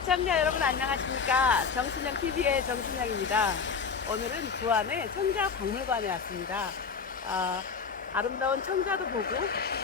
시청자 여러분 안녕하십니까? 정순영 TV의 정순영입니다. 오늘은 부안의 청자박물관에 왔습니다. 아름다운 청자도 보고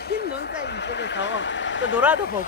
흰 논사이 이쪽에서 또 노라도 보고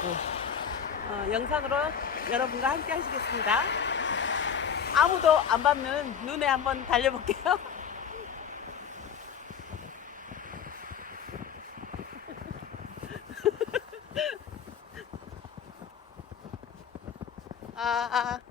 영상으로 여러분과 함께 하시겠습니다. 아무도 안 밟는 눈에 한번 달려볼게요. 아.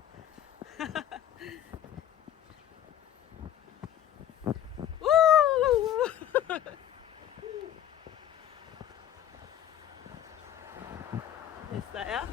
우! 됐어요?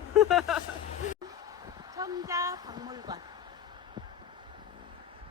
청자박물관.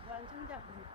부안 청자박물관.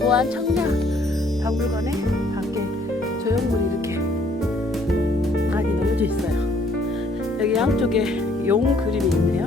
부안 청자박물관에 밖에 조형물이 이렇게 많이 놓여져 있어요. 여기 양쪽에 용 그림이 있네요.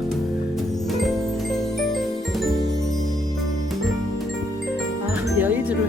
여의주를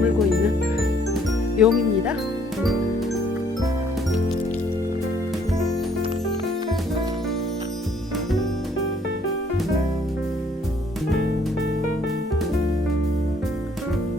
물고 있는 용입니다.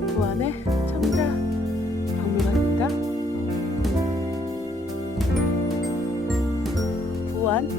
부안의 청자박물관입니다. 부안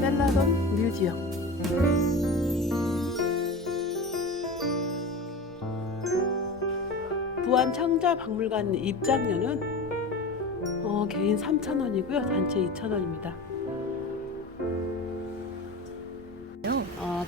셀라돈 뮤지엄. 부안 청자박물관 입장료는 개인 3,000원이고요. 단체 2,000원입니다.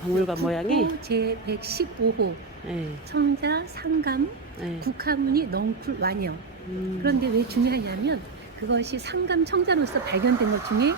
박물관 모양이 제 115호 네. 청자 상감 네. 국화문이 넝쿨 완영. 그런데 왜 중요하냐면 그것이 상감 청자로서 발견된 것 중에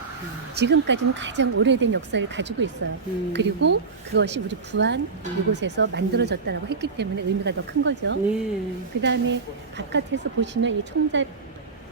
지금까지는 가장 오래된 역사를 가지고 있어요. 그리고 그것이 우리 부안 이곳에서 만들어졌다고 했기 때문에 의미가 더 큰 거죠. 네. 그 다음에 바깥에서 보시면 이 청자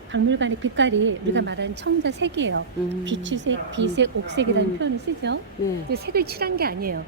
박물관의 빛깔이 우리가 말하는 청자 색이에요. 비추색, 비색, 옥색이라는 표현을 쓰죠. 네. 근데 색을 칠한 게 아니에요.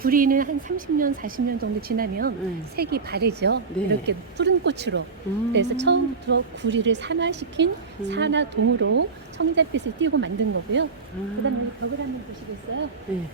구리는 한 30년, 40년 정도 지나면 색이 바래죠. 네. 이렇게 푸른 꽃으로. 그래서 처음부터 구리를 산화시킨 산화동으로 청자빛을 띄고 만든 거고요. 그 다음에 이 벽을 한번 보시겠어요? 네.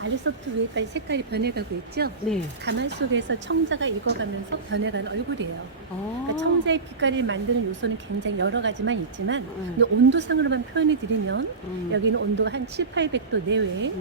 아래서부터 위에까지 색깔이 변해가고 있죠. 네. 가만 속에서 청자가 익어가면서 변해가는 얼굴이에요. 그러니까 청자의 빛깔을 만드는 요소는 굉장히 여러 가지만 있지만 근데 온도상으로만 표현해 드리면 여기는 온도가 한 700~800도 내외,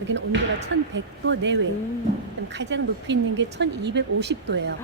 여기는 온도가 1100도 내외, 가장 높이 있는 게 1250도예요.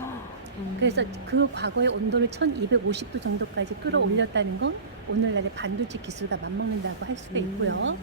그래서 그 과거의 온도를 1250도 정도까지 끌어올렸다는 건 오늘날의 반도체 기술과 맞먹는다고 할 수가 있고요.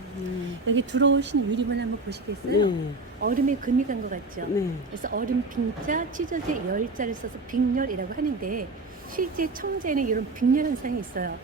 여기 들어오신 유리문 한번 보시겠어요? 네. 얼음에 금이 간 것 같죠? 네. 그래서 얼음 빙자, 찢어진 열자를 써서 빙열이라고 하는데 실제 청자에는 이런 빙열 현상이 있어요.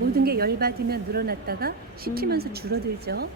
모든 게 열받으면 늘어났다가 식히면서 줄어들죠.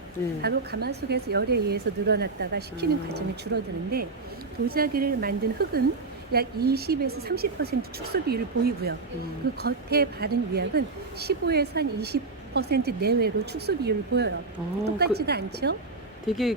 바로 가마속에서 열에 의해서 늘어났다가 식히는 과정이 줄어드는데 도자기를 만든 흙은 약 20에서 30% 축소 비율을 보이고요. 그 겉에 바른 위약은 15에서 한 20% 내외로 축소 비율을 보여요. 똑같지가 않죠? 되게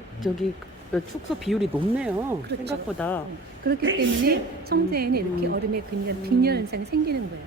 축소 비율이 높네요. 그렇죠. 생각보다. 그렇기 때문에 청자에는 이렇게 얼음에 그냥 빙열 현상이 생기는 거예요.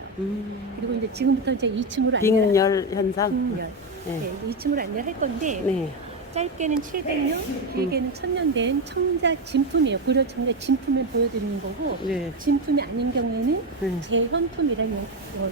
그리고 이제 지금부터 이제 2층으로 빙열 현상. 빙열. 네. 네, 2층으로 안내할 건데 네. 짧게는 700년, 길게는 1000년 된 청자 진품이에요. 고려 청자 진품을 보여드리는 거고 네. 진품이 아닌 경우에는 네. 재현품이라는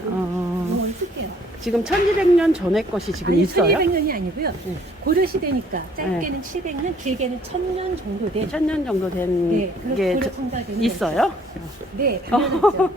어. 용어를 쓸게요. 지금 1200년 전의 것이 지금 아니, 있어요? 1200년이 아니고요. 네. 고려 시대니까 짧게는 700년, 길게는 1000년 정도 된 1000년 정도 된 네, 그런 게 고려 청자가 되는 있어요? 거죠. 네, 당연하죠.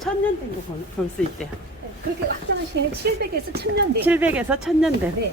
1000년 된 거 볼 수 있대요. 그렇게 확정하시면 700에서 1000년 된 700에서 1000년 된. 네.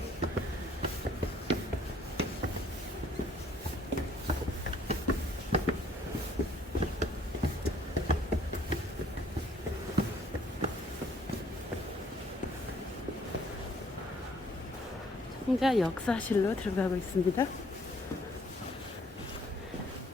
청자 역사실로 들어가고 있습니다.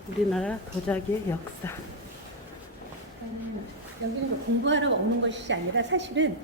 우리나라 도자기의 역사. 여기는 공부하러 오는 것이 아니라 사실은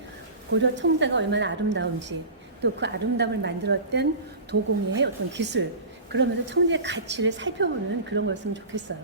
고려 청자가 얼마나 아름다운지 또 그 아름다움을 만들었던 도공의 어떤 기술 그러면서 청자의 가치를 살펴보는 그런 거였으면 좋겠어요.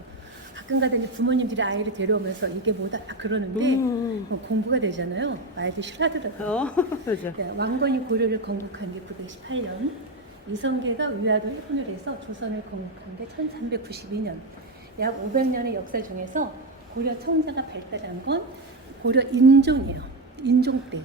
가끔가다 이제 부모님들이 아이를 데려오면서 이게 뭐다 그러는데 공부가 되잖아요. 아이들 싫어하더라고요. 그죠. 네, 왕건이 고려를 건국한 게 918년, 이성계가 위화도 해군을 해서 조선을 건국한 게 1392년. 약 500년의 역사 중에서 고려 청자가 발달한 건 고려 인종이에요. 인종 때.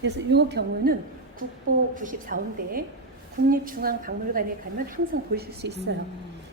그래서 이 경우는 국보 94호인데 국립중앙박물관에 가면 항상 보실 수 있어요.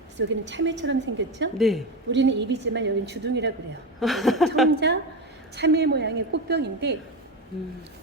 그래서 여기는 참외처럼 생겼죠? 네. 우리는 입이지만 여기는 주둥이라고 그래요. 여기 청자 참외 모양의 꽃병인데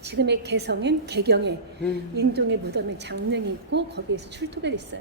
지금의 개성인 개경에 인종의 무덤에 장릉이 있고 거기에서 출토가 됐어요.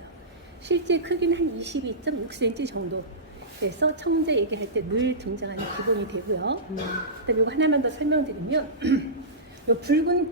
실제 크기는 한 22.6cm 정도. 그래서 청자 얘기할 때 늘 등장하는 기본이 되고요. 일단 이거 하나만 더 설명드리면 이 붉은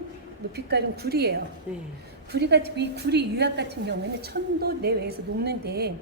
빛깔은 구리예요. 네. 구리 유약 같은 경우에는 천도 내외에서 녹는데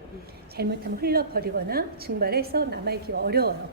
잘못하면 흘러버리거나 증발해서 남아있기 어려워요.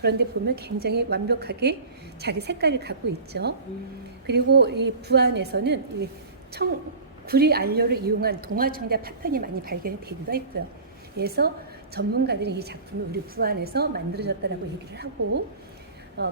그런데 보면 굉장히 완벽하게 자기 색깔을 갖고 있죠. 그리고 이 부안에서는 이 구리 안료를 이용한 동화청자 파편이 많이 발견되기도 했고요. 그래서 전문가들이 이 작품을 우리 부안에서 만들어졌다라고 얘기를 하고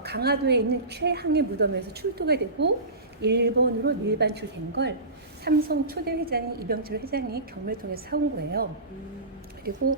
강화도에 있는 최항의 무덤에서 출토가 되고 일본으로 밀반출된 걸 삼성 초대 회장인 이병철 회장이 경매를 통해서 사온 거예요. 그리고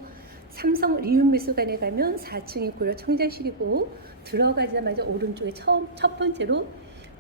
삼성 리움미술관에 가면 4층이 고려 청자실이고 들어가자마자 오른쪽에 첫 번째로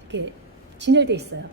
이렇게 진열돼 있어요.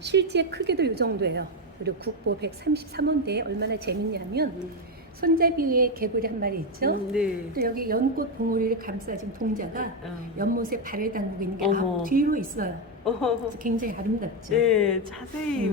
실제 크기도 이 정도예요. 그리고 국보 133호인데 얼마나 재밌냐면 손잡이 위에 개구리 한 마리 있죠. 네. 또 여기 연꽃 봉우리를 감싸진 동자가 연못에 발을 담그고 있는 게 뒤로 있어요. 그래서 굉장히 아름답죠. 네, 자세히.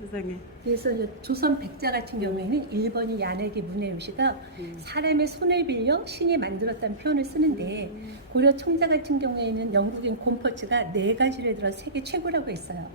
세상에. 그래서 이제 조선 백자 같은 경우에는 일본인 야내기 문해요시가 사람의 손을 빌려 신이 만들었다는 표현을 쓰는데 고려 청자 같은 경우에는 영국인 곰퍼츠가 4가지를 들어 세계 최고라고 했어요.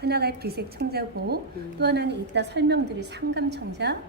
하나가 비색 청자고 또 하나는 이따 설명드릴 상감 청자,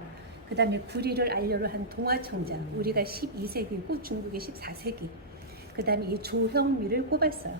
그 다음에 구리를 안료로 한 동화 청자, 우리가 12세기고 중국이 14세기, 그 다음에 이 조형미를 꼽았어요.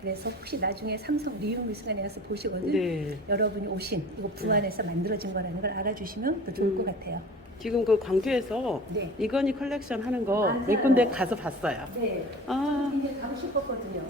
그래서 혹시 나중에 삼성 리움미술관에 가서 보시거든 네. 여러분이 오신 이거 부안에서 만들어진 거라는 걸 알아주시면 더 좋을 것 같아요. 지금 그 광주에서 네. 이건희 컬렉션 하는 거 맞아요. 몇 군데 가서 봤어요. 네. 아, 이제 가고 싶었거든요.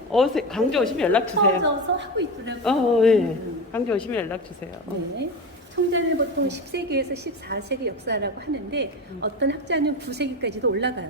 광주 오시면 연락 주세요. 처져서 하고 있더라고요. 네. 광주 오시면 연락 주세요. 네. 청자는 보통 10세기에서 14세기 역사라고 하는데 어떤 학자는 9세기까지도 올라가요.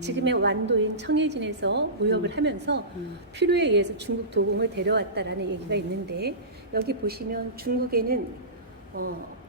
지금의 완도인 청해진에서 무역을 하면서 필요에 의해서 중국 도공을 데려왔다라는 얘기가 있는데 여기 보시면 중국에는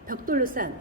벽돌로 싼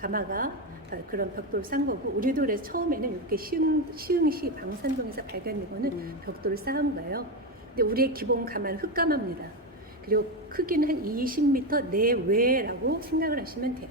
가마가 그런 벽돌을 싼 거고 우리도 그래서 처음에는 이렇게 시흥시 방산동에서 발견된 거는 벽돌을 쌓은 거예요. 근데 우리의 기본 가마는 흙가마입니다. 그리고 크기는 한 20m 내외라고 생각을 하시면 돼요.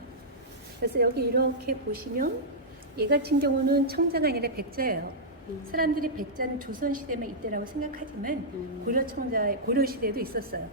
그래서 여기 이렇게 보시면 얘 같은 경우는 청자가 아니라 백자예요. 사람들이 백자는 조선시대만 이때라고 생각하지만 고려시대에도 있었어요.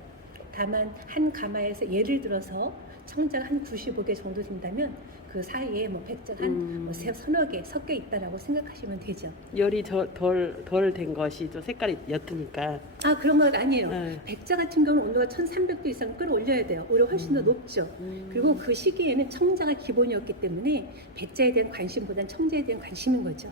다만 한 가마에서 예를 들어서 청자가 한 95개 정도 된다면 그 사이에 뭐 백자가 한 서너 개 섞여 있다라고 생각하시면 되죠. 열이 덜 된 것이 좀 색깔이 옅으니까. 아 그런 건 아니에요. 네. 백자 같은 경우는 온도가 1300도 이상 끌어올려야 돼요. 오히려 훨씬 더 높죠. 그리고 그 시기에는 청자가 기본이었기 때문에 백자에 대한 관심보다는 청자에 대한 관심인 거죠.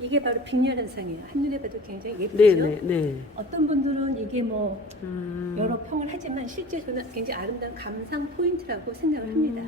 이게 바로 빅렬 현상이에요. 한눈에 봐도 굉장히 예쁘죠. 네네네. 어떤 분들은 이게 뭐 여러 평을 하지만 실제 저는 굉장히 아름다운 감상 포인트라고 생각을 합니다.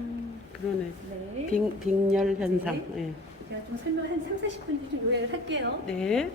그러네. 네. 빅렬 현상. 네. 제가 좀 설명 한 3, 40분 좀 요약을 할게요. 네.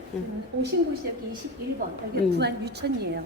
오신 곳이 여기 21번, 여기 부안 유천이에요.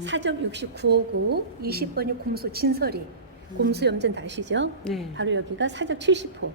사적 69호구, 20번이 곰소 진설이, 곰소 염전 다 아시죠? 네. 바로 여기가 사적 70호.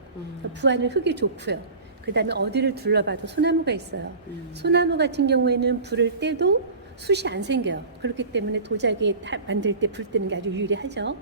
부안은 흙이 좋고요. 그 다음에 어디를 둘러봐도 소나무가 있어요. 소나무 같은 경우에는 불을 떼도 숯이 안 생겨요. 그렇기 때문에 도자기 만들 때 불 때는 게 아주 유리하죠.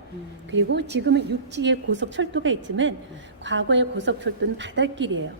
그리고 지금은 육지에 고속철도가 있지만 과거의 고속철도는 바닷길이에요.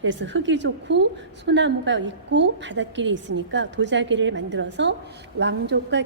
그래서 흙이 좋고 소나무가 있고 바닷길이 있으니까 도자기를 만들어서 왕족과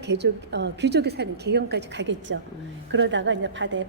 귀족이 사는 개경까지 가겠죠. 그러다가 이제 바다에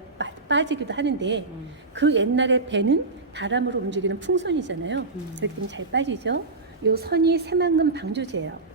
빠지기도 하는데 그 옛날에 배는 바람으로 움직이는 풍선이잖아요. 그렇기 때문에 잘 빠지죠. 요 선이 새만금 방주제예요.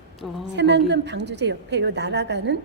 새만금 방주제 옆에 요 날아가는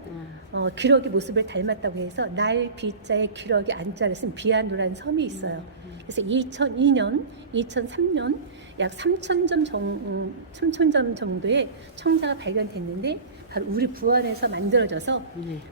기러기 모습을 닮았다고 해서 날 비자에 기러기 안자를 쓴 비아누라는 섬이 있어요. 그래서 2002년, 2003년 약 3,000점 정도의 청자가 발견됐는데 바로 우리 부안에서 만들어져서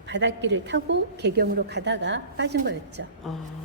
바닷길을 타고 개경으로 가다가 빠진 거였죠.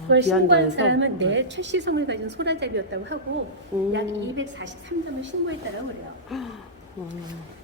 그걸 신고한 사람은 최시성을 가진 소라잡이였다고 하고 약 243점을 신고했다고 그래요.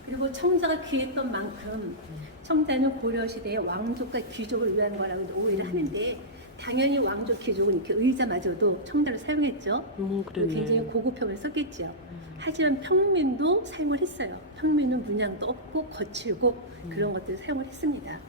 그리고 청자가 귀했던 만큼 청자는 고려시대의 왕족과 귀족을 위한 거라고 오해를 하는데 당연히 왕족 귀족은 이렇게 의자마저도 청자를 사용했죠. 굉장히 고급형을 썼겠죠. 하지만 평민도 사용을 했어요. 평민은 문양도 없고 거칠고 그런 것들을 사용을 했습니다.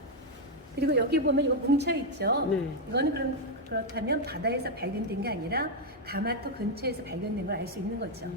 그리고 여기 보면 이거 뭉쳐있죠. 이거는 그렇다면 바다에서 발견된 게 아니라 가마터 근처에서 발견된 걸 알 수 있는 거죠.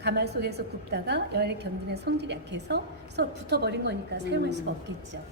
가마 속에서 굽다가 열에 견디는 성질이 약해서 붙어버린 거니까 사용할 수가 없겠죠.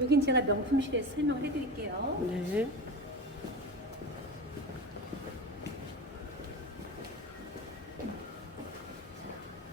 여긴 제가 명품실에서 설명을 해드릴게요. 네.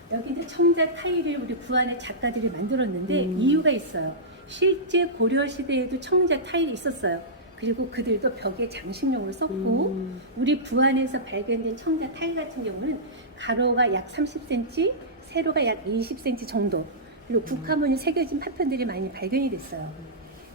여기 이제 청자 타일을 우리 부안의 작가들이 만들었는데 이유가 있어요. 실제 고려시대에도 청자 타일이 있었어요. 그리고 그들도 벽에 장식용으로 썼고 우리 부안에서 발견된 청자 타일 같은 경우는 가로가 약 30cm, 세로가 약 20cm 정도 그리고 국화문이 새겨진 파편들이 많이 발견이 됐어요.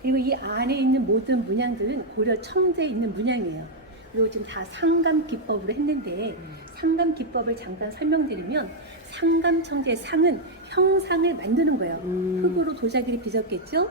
그리고 이 안에 있는 모든 문양들은 고려 청자에 있는 문양이에요. 그리고 지금 다 상감 기법으로 했는데 상감 기법을 잠깐 설명드리면 상감 청자의 상은 형상을 만드는 거예요. 흙으로 도자기를 빚었겠죠.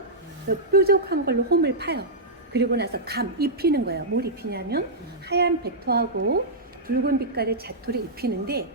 뾰족한 걸로 홈을 파요. 그리고 나서 입히는 거예요. 뭘 입히냐면 하얀 백토하고 붉은 빛깔의 자토를 입히는데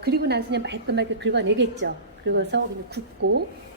그리고 나서 그냥 말끔하게 긁어내겠죠. 그러고서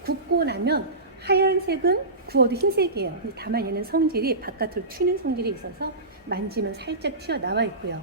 굽고 나면 하얀색은 구워도 흰색이에요. 근데 다만 얘는 성질이 바깥으로 튀는 성질이 있어서 만지면 살짝 튀어나와 있고요.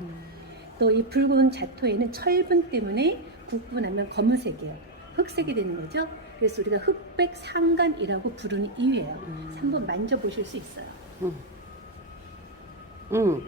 또 이 붉은 자토에는 철분 때문에 굽고 나면 검은색이에요. 흑색이 되는 거죠. 그래서 우리가 흑백 상감이라고 부르는 이유예요. 한번 만져보실 수 있어요.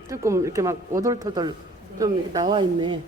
조금 이렇게 막 오돌토돌 좀 이렇게 나와 있네.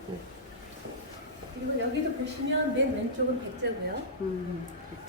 그리고 여기도 보시면 맨 왼쪽은 백자고요.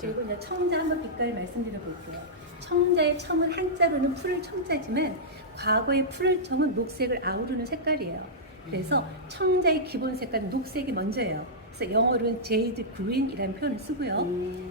그리고 이제 청자 한번 빛깔 말씀드려 볼게요. 청자의 청은 한자로는 푸를 청자지만 과거의 푸를 청은 녹색을 아우르는 색깔이에요. 그래서 청자의 기본 색깔은 녹색이 먼저예요. 그래서 영어로는 제이드 그린이라는 표현을 쓰고요.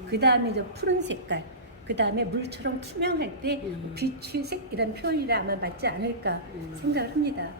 그 다음에 이제 푸른 색깔, 그 다음에 물처럼 투명할 때 비취색이라는 표현이라 아마 맞지 않을까 생각을 합니다.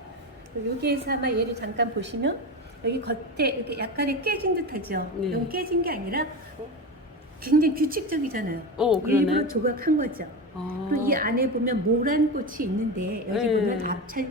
여기에서 아마 얘를 잠깐 보시면 여기 겉에 이렇게 약간의 깨진 듯하죠. 이건 깨진 게 아니라 굉장히 규칙적이잖아요. 일부러 조각한 거죠. 그리고 이 안에 보면 모란 꽃이 있는데 여기 보면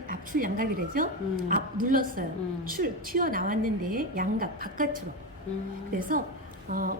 압출 양각이라죠. 앞 눌렀어요. 튀어나왔는데 양각 바깥으로. 그래서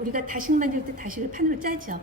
우리가 다식 만들 때 다식을 판으로 짜죠.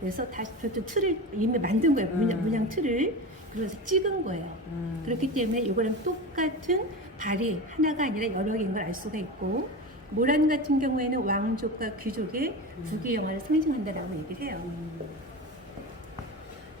그래서 저도 틀을 이미 만든 거예요. 문양 틀을. 그래서 찍은 거예요. 그렇기 때문에 이거랑 똑같은 발이 하나가 아니라 여러 개인 걸 알 수가 있고 모란 같은 경우에는 왕족과 귀족의 부귀 영화를 상징한다라고 얘기를 해요.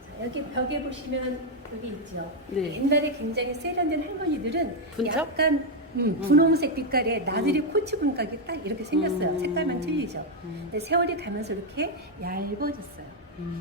자, 여기 벽에 보시면 여기 있죠. 옛날에 굉장히 세련된 할머니들은 분첩? 약간 분홍색 빛깔의 나들이 코치 분각이 딱 이렇게 생겼어요. 색깔만 틀리죠. 근데 세월이 가면서 이렇게 얇아졌어요.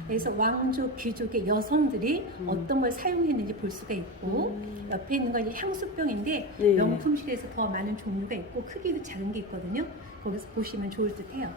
그래서 왕족, 귀족의 여성들이 어떤 걸 사용했는지 볼 수가 있고 옆에 있는 건 향수병인데 네. 명품실에서 더 많은 종류가 있고 크기도 작은 게 있거든요. 거기서 보시면 좋을 듯해요.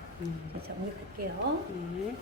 자, 오늘 갈게요. 네.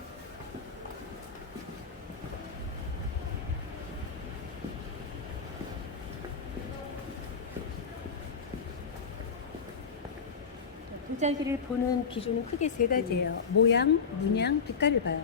도자기를 보는 기준은 크게 세 가지예요. 모양, 문양, 빛깔을 봐요.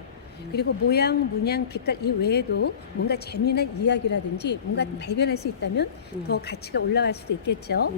그리고 모양, 문양, 빛깔 이외에도 뭔가 재미난 이야기라든지 뭔가 발견할 수 있다면 더 가치가 올라갈 수도 있겠죠.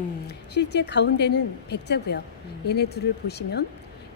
실제 가운데는 백자고요. 얘네 둘을 보시면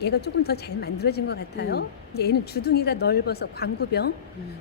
얘가 조금 더 잘 만들어진 것 같아요. 근데 얘는 주둥이가 넓어서 광구병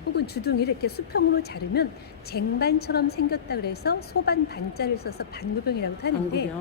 혹은 주둥이를 이렇게 수평으로 자르면 쟁반처럼 생겼다 그래서 소반 반자를 써서 반구병이라고 하는데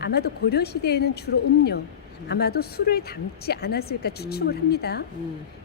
아마도 고려 시대에는 주로 음료 아마도 술을 담지 않았을까 추측을 합니다.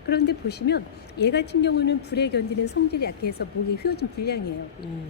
그런데 보시면 얘 같은 경우는 불에 견디는 성질이 약해서 목에 휘어진 분량이에요.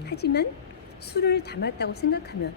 하지만 술을 담았다고 생각하면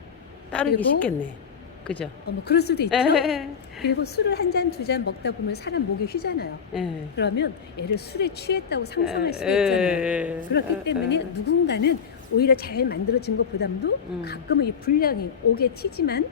따르기 그리고 쉽겠네. 그죠? 뭐 그럴 수도 있죠. 에. 그리고 술을 한 잔, 두 잔 먹다 보면 사람 목이 휘잖아요. 에. 그러면 얘를 술에 취했다고 상상할 수가 있잖아요. 그렇기 때문에 누군가는 오히려 잘 만들어진 것보다도 가끔은 이 분량이 옥에 튀지만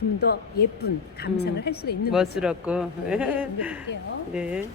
좀 더 예쁜 감상을 할 수가 있는 거죠. 멋스럽고. 네, 옮겨볼게요. 네.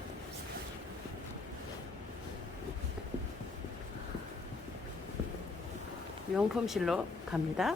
명품실로 갑니다.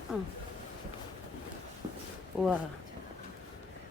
우와.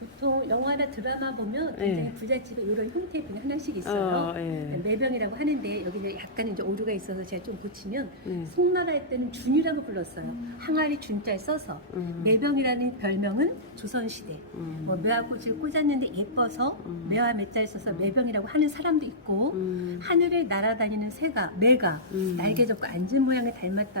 보통 영화나 드라마 보면 굉장히 부잣집에 이런 형태의 하나씩 있어요. 예. 매병이라고 하는데 여기는 약간 이제 오류가 있어서 제가 좀 고치면 네. 송나라할 때는 준이라고 불렀어요. 항아리 준자에 써서 매병이라는 별명은 조선시대 뭐 매화꽃을 꽂았는데 예뻐서 매화 매자에 써서 매병이라고 하는 사람도 있고 하늘을 날아다니는 새가 매가 날개 접고 앉은 모양을 닮았다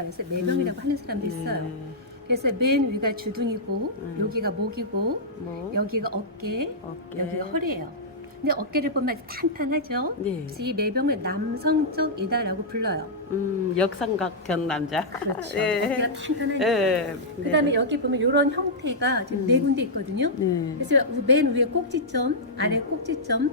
해서 매병이라고 하는 사람도 있어요. 그래서 맨 위가 주둥이고 여기가 목이고 뭐? 여기가 어깨, 어깨. 여기가 허리예요. 근데 어깨를 보면 아주 탄탄하죠. 네. 그래서 이 매병을 남성적이다라고 불러요. 역삼각형 남자. 그렇죠. 예. 어깨가 탄탄하니까. 예. 그다음에 여기 보면 이런 형태가 지금 네 군데 있거든요. 네. 그래서 맨 위에 꼭지점, 아래 꼭지점,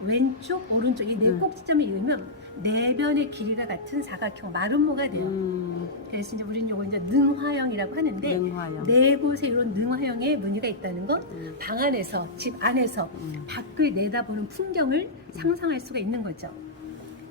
왼쪽, 오른쪽 이 네 꼭지점을 이으면 내변의 길이가 같은 사각형 마름모가 돼요. 그래서 이제 우리는 요거 이제 능화형이라고 하는데 능화형. 네 곳에 이런 능화형의 무늬가 있다는 건 방 안에서 집 안에서 밖을 내다보는 풍경을 상상할 수가 있는 거죠.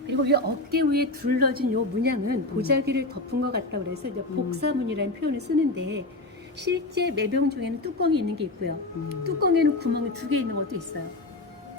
그리고 이 어깨 위에 둘러진 요 문양은 보자기를 덮은 것 같다고 그래서 이제 복사문이라는 표현을 쓰는데 실제 매병 중에는 뚜껑이 있는 게 있고요. 뚜껑에는 구멍이 두 개 있는 것도 있어요.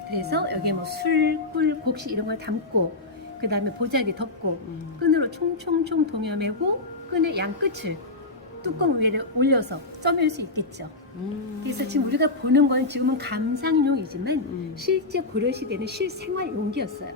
그래서 여기에 뭐 술, 꿀, 곡식 이런 걸 담고 그 다음에 보자기 덮고 끈으로 총총총 동여매고 끈의 양 끝을 뚜껑 위에 올려서 써맬 수 있겠죠. 그래서 지금 우리가 보는 건 지금은 감상용이지만 실제 고려시대는 실생활 용기였어요.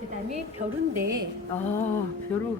그 다음에 벼루인데 벼루.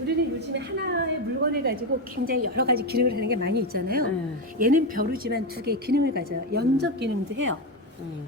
우리는 요즘에 하나의 물건을 가지고 굉장히 여러 가지 기능을 하는 게 많이 있잖아요. 네. 얘는 벼루지만 두 개의 기능을 가져요. 연적 기능도 해요.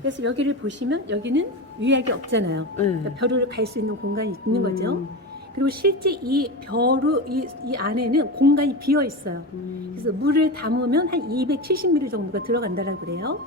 그래서 여기를 보시면 여기는 위약이 없잖아요. 그러니까 벼루를 갈 수 있는 공간이 있는 거죠. 그리고 실제 이 벼루 이 안에는 공간이 비어 있어요. 그래서 물을 담으면 한 270ml 정도가 들어간다라고 그래요.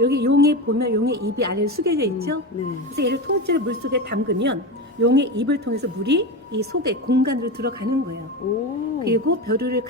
여기 용에 보면 용의 입이 아래로 숙여져 있죠. 네. 그래서 얘를 통째로 물 속에 담그면 용의 입을 통해서 물이 이 속에 공간으로 들어가는 거예요. 그리고 벼루를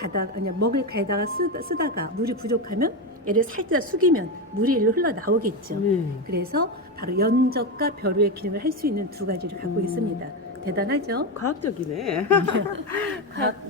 먹을 가에다가 쓰다가 물이 부족하면 얘를 살짝 숙이면 물이 일로 흘러 나오겠죠. 그래서 바로 연적과 벼루의 기능을 할 수 있는 두 가지를 갖고 있습니다. 대단하죠? 과학적이네.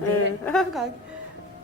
네.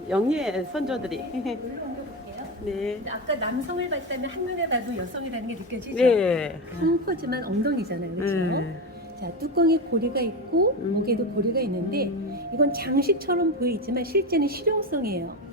영리의 선조들이. 올려볼게요. 네. 아까 남성을 봤다면 한눈에 봐도 여성이라는 게 느껴지죠? 네. 펑퍼지만 엉덩이잖아요. 그렇죠? 네. 자, 뚜껑에 고리가 있고 목에도 고리가 있는데 이건 장식처럼 보이지만 실제는 실용성이에요.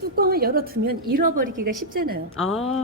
뚜껑을 열어두면 잃어버리기가 쉽잖아요.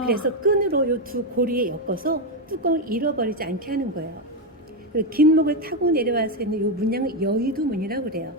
그래서 끈으로 이 두 고리에 엮어서 뚜껑을 잃어버리지 않게 하는 거예요. 그 긴 목을 타고 내려와서 있는 이 문양을 여의도문이라고 그래요.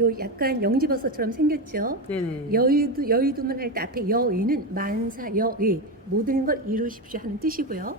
요 약간 영지버섯처럼 생겼죠. 네네. 여의도문 할 때 앞에 여의는 만사 여의 모든 걸 이루십시오 하는 뜻이고요.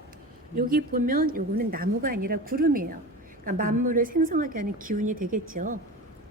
여기 보면 요거는 나무가 아니라 구름이에요. 그러니까 만물을 생성하게 하는 기운이 되겠죠.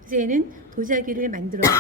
그래서 얘는 도자기를 만들어서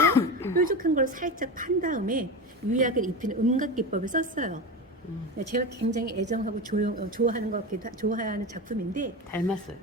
뾰족한 걸 살짝 판 다음에 유약을 입히는 음각 기법을 썼어요. 제가 굉장히 애정하고 좋아하는 것 같기도 좋아하는 작품인데 닮았어요.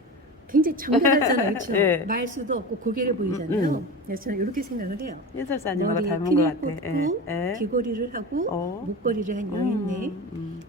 굉장히 정갈하잖아요, 그렇죠? 네. 말수도 없고 고개를 보이잖아요. 그래서 저는 이렇게 생각을 해요. 해설사님하고 머리에 닮은 것 피를 같아. 꽂고 귀걸이를 하고 목걸이를 한 여인네,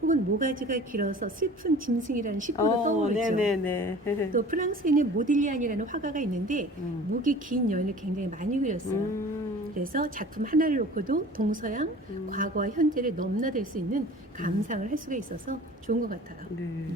혹은 모가지가 길어서 슬픈 짐승이라는 식구도 떠오르죠. 네네네. 또 프랑스에 있는 모딜리안이라는 화가가 있는데 목이 긴 여인을 굉장히 많이 그렸어요. 그래서 작품 하나를 놓고도 동서양, 과거와 현재를 넘나들 수 있는 감상을 할 수가 있어서 좋은 것 같아요. 네.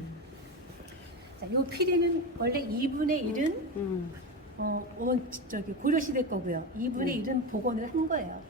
자, 요 피리는 원래 2분의 1은 고려시대 거고요. 2분의 1은 복원을 한 거예요.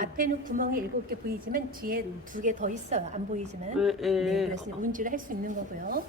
앞에는 구멍이 7개 보이지만 뒤에 2개 더 있어요. 안 보이지만. 네, 그래서 운지를 할 수 있는 거고요.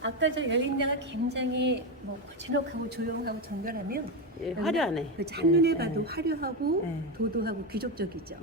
아까 저 여인네가 굉장히 고즈넉하고 조용하고 정결하면 화려하네. 그렇죠. 한눈에 봐도 화려하고 도도하고 귀족적이죠.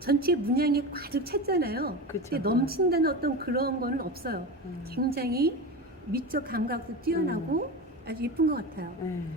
전체 문양이 가득 찼잖아요. 그쵸. 근데 넘친다는 어떤 그런 거는 없어요. 굉장히 미적 감각도 뛰어나고 아주 예쁜 것 같아요.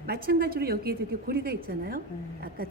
마찬가지로 여기에도 이렇게 고리가 있잖아요. 아까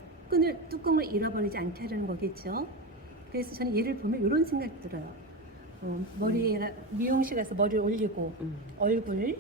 뚜껑을 잃어버리지 않게 하려는 거겠죠. 그래서 저는 얘를 보면 이런 생각이 들어요. 머리에 미용실 가서 머리를 올리고 얼굴,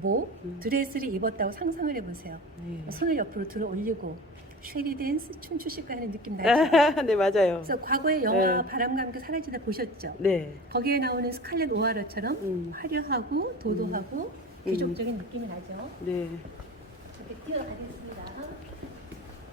목, 드레스를 입었다고 상상을 해보세요. 손을 옆으로 들어 올리고 쉐리 댄스 춤추실까 하는 느낌 나죠. 네, 맞아요. 그래서 과거의 영화 바람과 함께 사라지다 보셨죠? 네. 거기에 나오는 스칼렛 오하라처럼 화려하고 도도하고 귀족적인 느낌이 나죠. 네. 이렇게 뛰어가겠습니다.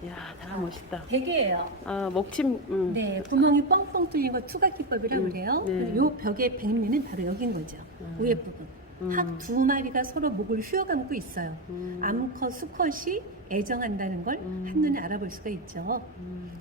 야, 다 멋있다. 베개예요. 아, 먹침. 네, 구멍이 뻥뻥 뚫린 거 투각기법이라고 그래요. 네. 요 벽의 백미는 바로 여긴 거죠. 위에 부분. 학 2마리가 서로 목을 휘어감고 있어요. 암컷, 수컷이 애정한다는 걸 한눈에 알아볼 수가 있죠.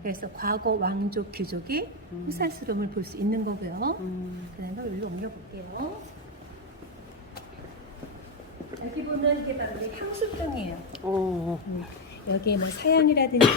그래서 과거 왕족, 귀족의 후살스러움을 볼 수 있는 거고요. 그 다음에 여기로 옮겨볼게요. 여기 보면 이게 바로 향수병이에요. 여기에 뭐 사양이라든지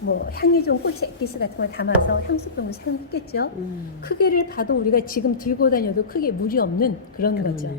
뭐 향이 좀 꽃의 액기스 같은 걸 담아서 향수병을 사용했겠죠. 크기를 봐도 우리가 지금 들고 다녀도 크게 무리 없는 그런 거죠.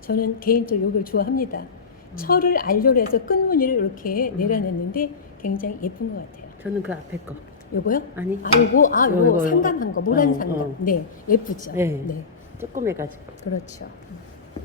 저는 개인적으로 이걸 좋아합니다. 철을 알료로 해서 끝무늬를 이렇게 내려냈는데 굉장히 예쁜 것 같아요. 저는 그 앞에 거. 요거요? 아니. 요거 상감한 거, 모란 상감. 네, 예쁘죠. 네. 조금 해가지고. 그렇죠.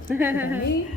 그다음에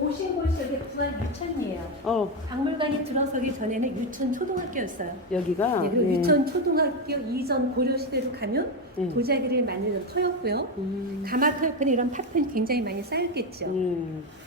보신 곳이 여기 부안 유천이에요. 박물관이 들어서기 전에는 유천 초등학교였어요. 여기가. 네, 그리고 유천 초등학교 이전 고려 시대로 가면 도자기를 만드는 터였고요. 가마 터였거나 이런 파편이 굉장히 많이 쌓였겠죠.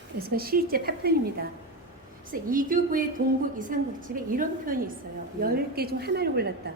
그래서 그건 실제 파편입니다. 그래서 이교구의 동국 이상국집에 이런 표현이 있어요. 10개 중 하나를 골랐다.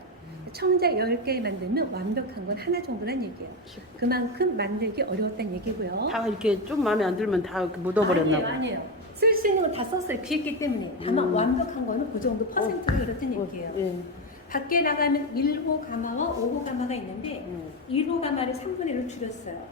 청자 10개 만들면 완벽한 건 하나 정도란 얘기예요. 그만큼 만들기 어려웠다는 얘기고요. 다 이렇게 좀 마음에 안 들면 다 이렇게 묻어버렸나 봐. 아니에요. 쓸 수 있는 거 다 썼어요. 귀했기 때문에. 다만 완벽한 거는 그 정도 퍼센트가 그렇다는 얘기예요. 밖에 나가면 1호 가마와 5호 가마가 있는데 1호 가마를 3분의 1로 줄였어요.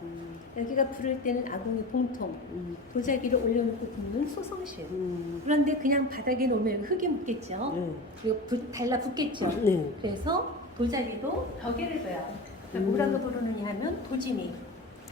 여기가 부를 때는 아궁이 봉통, 도자기를 올려놓고 굽는 소성실. 그런데 그냥 바닥에 놓으면 흙이 묻겠죠. 이거 달라붙겠죠. 그래서 도자기도 벽에를 둬요. 뭐라고 부르느냐 하면 도지미.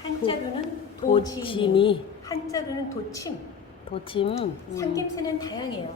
한자로는 도지미. 한자로는 도침. 도침. 삼김새는 다양해요.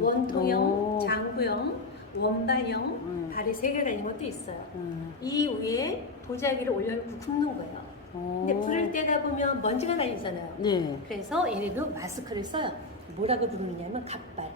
원통형, 장구형, 원반형, 발에 3개 달린 것도 있어요. 이 위에 도자기를 올려놓고 굽는 거예요. 근데 불을 떼다 보면 먼지가 달리잖아요. 네. 그래서 얘네도 마스크를 써요. 뭐라고 부르느냐면 갓발.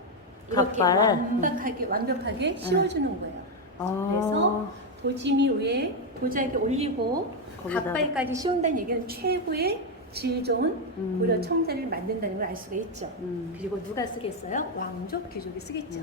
이렇게 갓발. 완벽하게 씌워주는 거예요. 그래서 도지미 위에 도자기 올리고 갓발까지 씌운다는 얘기는 최고의 질 좋은 고려 청자를 만든다는 걸 알 수가 있죠. 그리고 누가 쓰겠어요? 왕족, 귀족이 쓰겠죠.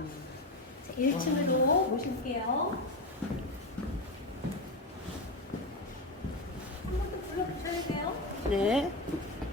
자, 1층으로 모실게요. 한번더 불러주셔야 돼요. 네.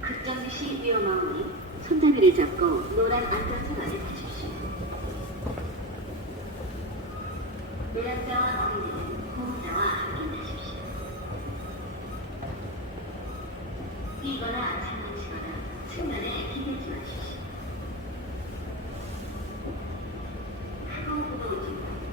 극장 시 위험하오니 손잡이를 잡고 노란 안전선을 타십시오. 내란자와 어린이는 보호자와 함께 타십시오. 뛰거나 장난치거나 측면에 기대지 마십시오. 항공구도 중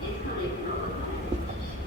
에스컬레이터로 올라가십시오.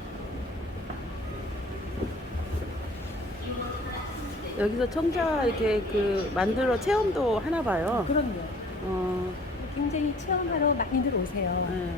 여기서 청자 이렇게 그 만들어 체험도 하나 봐요. 그럼요. 굉장히 체험하러 많이들 오세요. 네.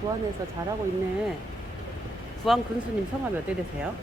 부안에서 잘하고 있네. 부안 군수님 성함이 어떻게 되세요?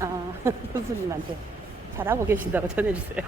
아, 군수님한테 잘하고 계신다고 전해주세요.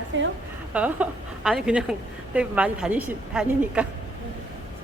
아세요? 아니 그냥 되게 많이 다니니까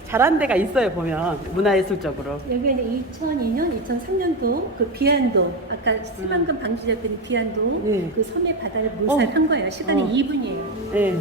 잘한 데가 있어요 보면 문화예술적으로. 여기는 2002년, 2003년도 그 비안도 아까 새방금 방주잡혔던 비안도 네. 그 섬의 바다를 묘사한 거예요. 시간이 2분이에요. 네.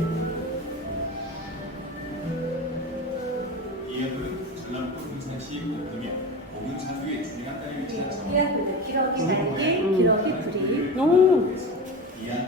이해도는 전남도 군산시 목동면 고군산도에 중앙가에 위치한 섬. 비안도 기러기 날개, 기러기 부리 오.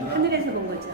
하늘에서 본 거죠.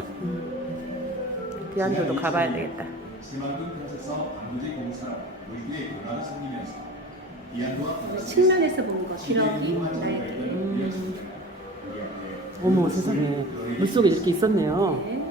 비안도도 가봐야 되겠다. 새만금 펜스서 방부제 공사로 물기의 변화가 생기면서 이안도와 측면에서 본 거, 기러기 날개. 어머 세상에 물속에 이렇게 있었네요. 네.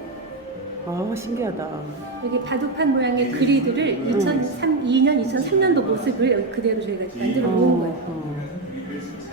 아 신기하다. 여기 바둑판 모양의 그리드를 2002년, 2003년도 모습을 여기 그대로 저희가 만들어 놓은 거예요.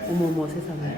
어머머 세상에.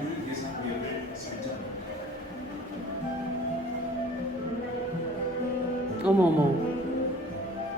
어머머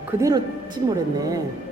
그대로 침몰했네.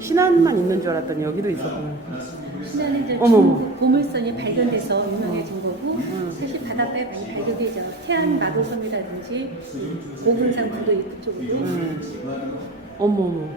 신안만 있는 줄 알았더니 여기도 있었구나. 신안은 이제 어머머. 중국 보물선이 발견돼서 유명해진 거고 사실 바닷가에 많이 발견되죠. 태안 마도섬이라든지 오분산 부도 이쪽으로. 어머머.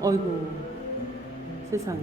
어이구 세상에.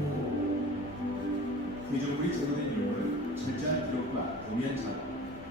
구조물이 제거된 이유는 철저한 기록과 도면 작업,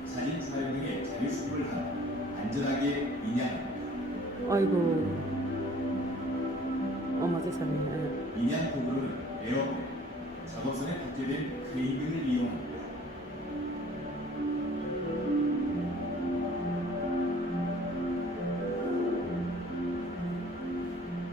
사진 촬영 등의 자료 수집을 한 안전하게 인양, 아이고. 어머 세상에. 인양 도구로는 에어백, 작업선에 탑재된 크레인 등을 이용합니다.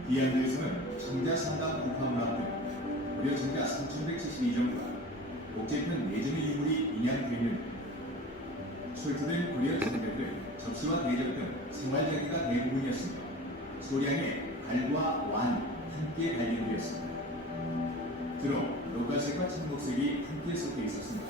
비안도에서는 청자 상당 국화문화 등 무려 정자 3,172정도가 목재편 4점의 유물이 인양되는 출토된 고려 정자들은 접시와 대접 등 생활장애가 대부분이었으며 소량의 갈과 완 함께 발견되었습니다. 주로 녹갈색과 청록색이 함께 섞여 있었습니다.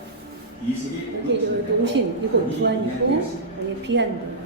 이 색의 이게 여기 오신 이거 부안이고 여기 비안도.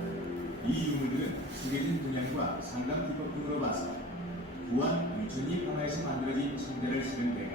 이 유물들은 수계진 분양과 상담 기법 등으로 봐서 부안 유천리 황하에서 만들어진 청자를 실은 데가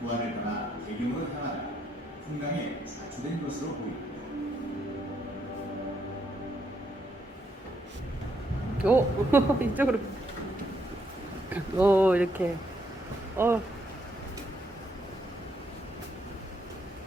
부안을 떠나 개경으로 향하다 풍랑에 사초된 것으로 보입니다. 오 이쪽으로. 오 이렇게.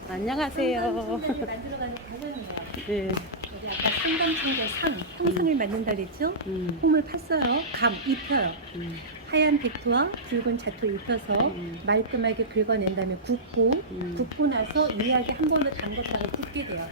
안녕하세요. 청자를 만들어가는 과정이에요. 네. 여기 아까 상담청자 상, 형상을 만든다 그랬죠? 음. 홈을 팠어요. 감, 입혀요. 하얀 백토와 붉은 자토 입혀서 말끔하게 긁어낸 다음에 굽고 굽고 나서 유약에 한 번더 담궜다가 굽게 돼요.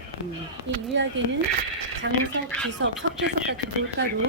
이 유약에는 장석, 주석, 석회석 같은 돌가루,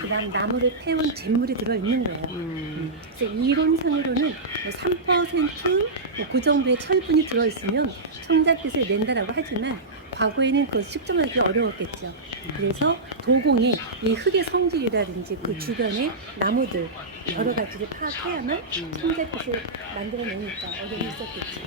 그다음 나무를 태운 잿물이 들어있는 거예요. 그래서 이론상으로는 3%, 그 정도의 철분이 들어있으면 청자빛을 낸다라고 하지만 과거에는 그걸 측정하기 어려웠겠죠. 그래서 도공이 이 흙의 성질이라든지 그 주변의 나무들 여러 가지를 파악해야만 청자빛을 만들어내니까 어려움이 있었겠죠.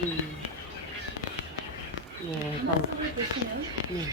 네. 가만속을 보시면 네.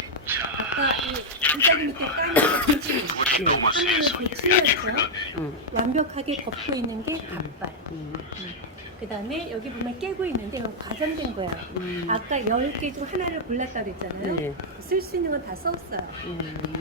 아까 이 골짜기 밑에 까는 빛이 빛이었죠. 완벽하게 덮고 있는 게 갑발. 그 다음에 여기 보면 깨고 있는데 이건 과장된 거야. 아까 10개 중 하나를 골랐다 그랬잖아요. 네. 쓸 수 있는 건 다 썼어요.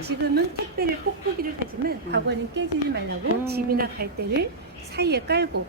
지금은 택배를 뽁뽁이를 하지만 과거에는 깨지지 말라고 집이나 갈대를 사이에 깔고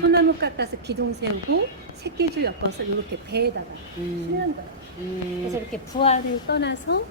소나무 깎아서 기둥 세우고 새끼줄 엮어서 이렇게 배에다가 실는 거예요. 그래서 이렇게 부안을 떠나서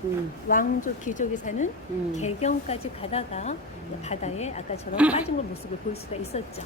왕족 귀족이 사는 개경까지 가다가 바다에 아까처럼 빠진 걸 모습을 볼 수가 있었죠.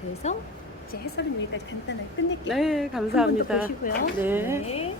그래서 제 해설은 여기까지 간단하게 끝낼게요. 네, 감사합니다. 한 번 더 보시고요. 네.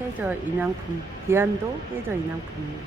해저 인양품, 비안도 해저 인양품입니다.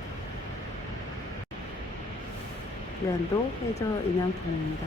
비안도 해저 인양품입니다.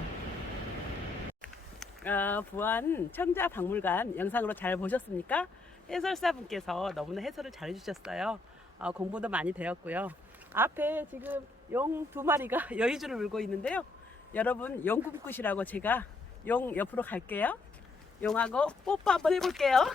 부안 청자 박물관 영상으로 잘 보셨습니까? 해설사분께서 너무나 해설을 잘 해주셨어요. 공부도 많이 되었고요. 앞에 지금 용 2마리가 여의주를 물고 있는데요. 여러분 용 꿈꾸시라고 제가 용 옆으로 갈게요. 용하고 뽀뽀 한번 해볼게요.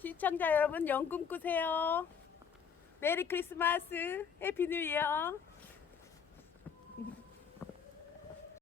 시청자 여러분 용 꿈꾸세요. 메리 크리스마스 해피 뉴 이어.